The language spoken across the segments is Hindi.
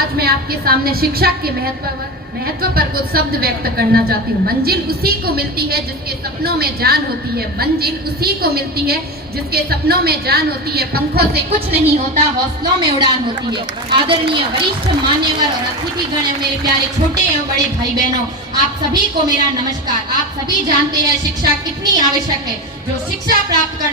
आज मैं आपके सामने शिक्षा के महत्व पर कुछ शब्द व्यक्त करना चाहती हूँ। मंजिल उसी को मिलती है जिसके सपनों में जान होती है। मंजिल उसी को मिलती है जिसके सपनों में जान होती है। पंखों से कुछ नहीं होता, हौसलों में उड़ान होती है। आदरणीय वरिष्ठ, मान्यवर और अतिथिगण, मेरे प्यारे छोटे एवं बड़े भाई बहनों, आप सभी को मेरा नमस्कार। आप सभी जानते हैं शिक्षा कितनी आवश्यक है। जो शिक्षा प्राप्त कर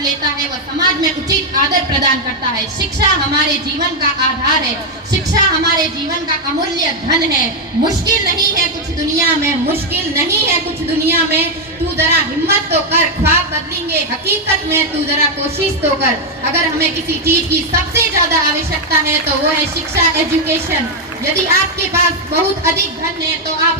लेता है वह समाज में उचित आदर प्रदान करता है। शिक्षा हमारे जीवन का आधार है। शिक्षा हमारे जीवन का अमूल्य धन है। मुश्किल नहीं है कुछ दुनिया में, मुश्किल नहीं है कुछ दुनिया में। तू जरा हिम्मत तो कर, ख्वाब बदलेंगे हकीकत में, तू जरा कोशिश तो कर। अगर हमें किसी चीज की सबसे ज्यादा आवश्यकता है तो वो है शिक्षा, एजुकेशन। यदि आपके पास बहुत अधिक धन है तो आप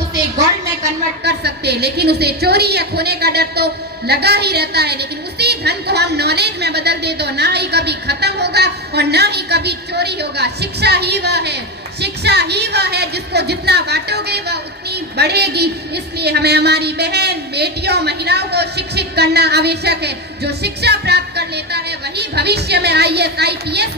उसे गोल्ड में कन्वर्ट कर सकते हैं, लेकिन उसे चोरी या खोने का डर तो लगा ही रहता है। लेकिन उसी धन को हम नॉलेज में बदल दे तो ना ही कभी खत्म होगा और ना ही कभी चोरी होगा। शिक्षा ही वह है, शिक्षा ही वह है जिसको जितना बांटोगे वह उतनी बढ़ेगी। इसलिए हमें हमारी बहन, बेटियों, महिलाओं को शिक्षित करना आवश्यक है। जो शिक्षा प्राप्त कर लेता है वही भविष्य में IAS, IPS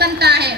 बनता है।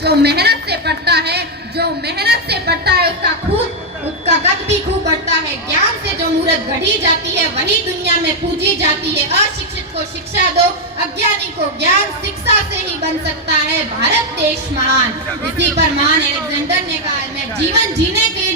जो मेहनत से पढ़ता है, जो मेहनत से पढ़ता है उसका कद भी खूब बढ़ता है। ज्ञान से जो मूर्त गढ़ी जाती है वही दुनिया में पूजी जाती है। अशिक्षित को शिक्षा दो, अज्ञानी को ज्ञान, शिक्षा से ही बन सकता है भारत देश महान। इसी पर महान अलेक्जेंडर ने कहा, मैं जीवन जीने के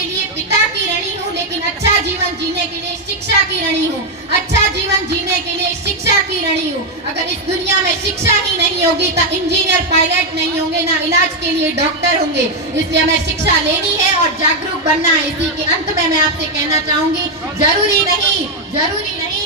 लिए पिता की ऋणी हूँ, लेकिन अच्छा जीवन जीने के लिए शिक्षा की ऋणी हूँ। अच्छा जीवन जीने के लिए शिक्षा की ऋणी हूँ। अगर इस दुनिया में शिक्षा ही नहीं होगी तो इंजीनियर, पायलट नहीं होंगे, ना इलाज के लिए डॉक्टर होंगे। इसलिए हमें शिक्षा लेनी है और जागरूक बनना है। इसी के अंत में मैं आपसे कहना चाहूंगी, जरूरी नहीं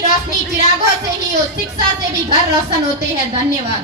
रोशनी चिरागों से ही हो, शिक्षा से भी घर रोशन होते हैं। धन्यवाद,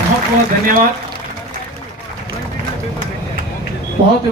बहुत बहुत धन्यवाद। बहुत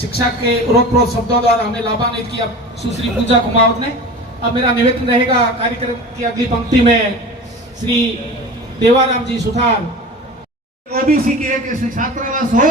शिक्षा के ओतप्रोत शब्दों द्वारा हमें लाभान्वित किया सुश्री पूजा कुमार ने। अब मेरा निवेदन रहेगा कार्यक्रम की अगली पंक्ति में श्री देवाराम जी सुथार। ओबीसी की एक छात्रावास हो,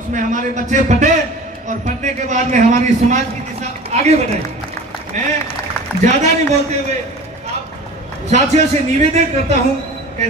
उसमें हमारे बच्चे पढ़े और पढ़ने के बाद में हमारी समाज की दिशा आगे बढ़े। मैं ज्यादा नहीं बोलते हुए आप साथियों से निवेदन करता हूं कि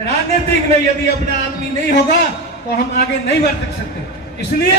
राजनीतिक में यदि अपना आदमी नहीं होगा तो हम आगे नहीं बढ़ सकते। इसलिए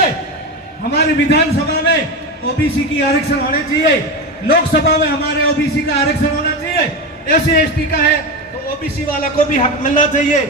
हमारी विधानसभा में ओबीसी की आरक्षण होने चाहिए, लोकसभा में हमारे ओबीसी का आरक्षण होना चाहिए। SC/ST का है तो ओबीसी वाला को भी हक मिलना चाहिए।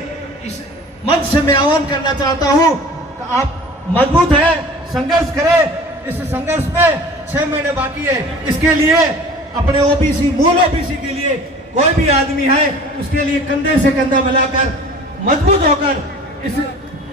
इस मंच से मैं आह्वान करना चाहता हूं कि आप मजबूत है, संघर्ष करें। इस संघर्ष में 6 महीने बाकी है। इसके लिए अपने ओबीसी, मूल ओबीसी के लिए कोई भी आदमी है उसके लिए कंधे से कंधा मिलाकर मजबूत होकर इस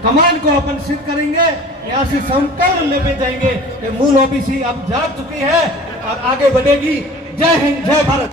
कमान को अपन सिद्ध करेंगे। यहाँ से संकल्प लेके जाएंगे कि मूल ओबीसी अब जाग चुकी है और आगे बढ़ेगी। जय हिंद, जय भारत।